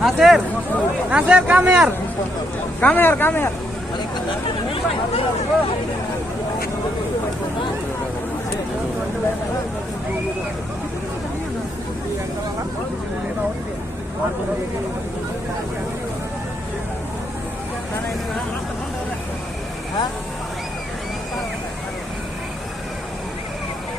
Nasir, Nasir, come here. Come here, come here.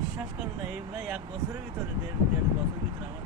বিশ্বাস করো না এই ভাই 1 বছরের ভিতরে 1.5 বছরের ভিতরে আমার